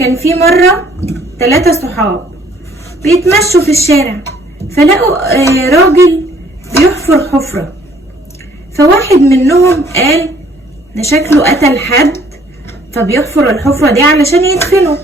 كان في مرة 3 صحاب بيتمشوا في الشارع، فلقوا راجل بيحفر حفرة. فواحد منهم قال ده شكله قتل حد فبيحفر الحفرة دي علشان يدفنه.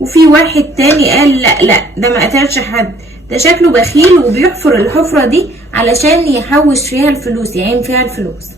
وفي واحد تاني قال لا ده ما قتلش حد، ده شكله بخيل وبيحفر الحفرة دي علشان يحوش فيها الفلوس، يعين فيها الفلوس.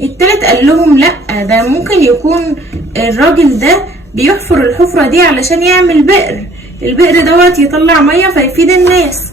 التالت قال لهم لا ده ممكن يكون الراجل ده بيحفر الحفرة دي علشان يعمل بئر، البئر دوت يطلع مية فيفيد الناس.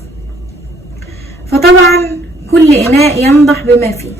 فطبعا كل إناء ينضح بما فيه،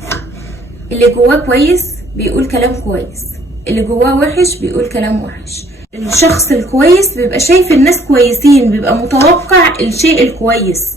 اللي جواه كويس بيقول كلام كويس، اللي جواه وحش بيقول كلام وحش. الشخص الكويس بيبقى شايف الناس كويسين، بيبقى متوقع الشيء الكويس،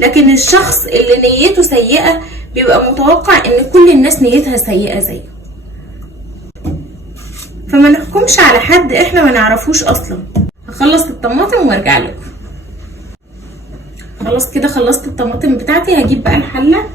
لكن الشخص اللي نيته سيئة بيبقى متوقع ان كل الناس نيتها سيئة زيه. فما نحكمش على حد احنا ما نعرفوش اصلا. هخلص الطماطم وارجع لكم. خلاص كده خلصت الطماطم بتاعتي. هجيب بقى الحلة.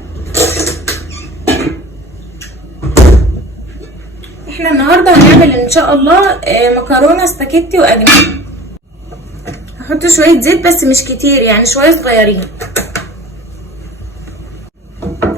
احنا النهارده هنعمل ان شاء الله مكرونه سباكيتي واجنحه. هحط شويه زيت بس مش كتير، يعني شويه صغيرين.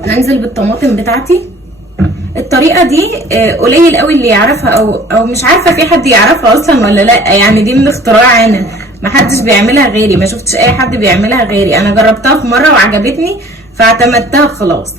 هنزل بالطماطم بتاعتي. الطريقه دي قليل قوي اللي يعرفها، او مش عارفه في حد يعرفها اصلا ولا لا، يعني دي من اختراع انا، محدش بيعملها غيري، ما شفتش اي حد بيعملها غيري. انا جربتها في مره وعجبتني فاعتمدتها خلاص.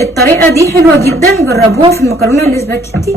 الطريقه دي حلوه جدا، جربوها في المكرونه الاسباجيتي.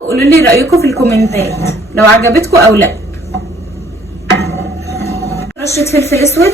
قولوا لي رايكم في الكومنتات لو عجبتكم او لا. رشه فلفل اسود،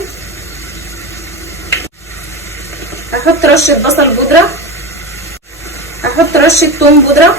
هحط رشه بصل بودره، هحط رشه توم بودره،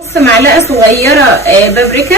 نص معلقه صغيره بابريكا،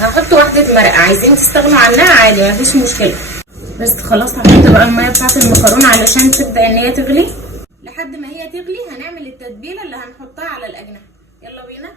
هحط واحده مرقه، عايزين تستغنوا عنها عادي مفيش مشكله. بس خلاص هحط بقى الميه بتاعت المكرونه علشان تبدا ان هي تغلي. لحد ما هي تغلي هنعمل التتبيله اللي هنحطها على الاجنحه. يلا بينا.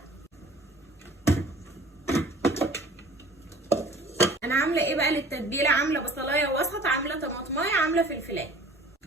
انا عامله ايه بقى للتتبيله؟ عامله بصلايه وسط، عامله طماطمايه، عامله فلفلايه.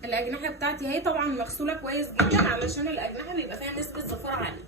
الاجنحه بتاعتي اهي طبعا مغسوله كويس جدا علشان الاجنحه بيبقى فيها نسبه زفاره عاليه.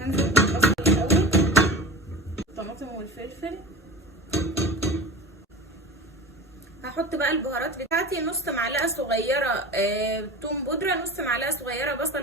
هنزل بالبصل الاول، الطماطم والفلفل. هحط بقى البهارات بتاعتي، نص معلقه صغيره توم بودره، نص معلقه صغيره بصل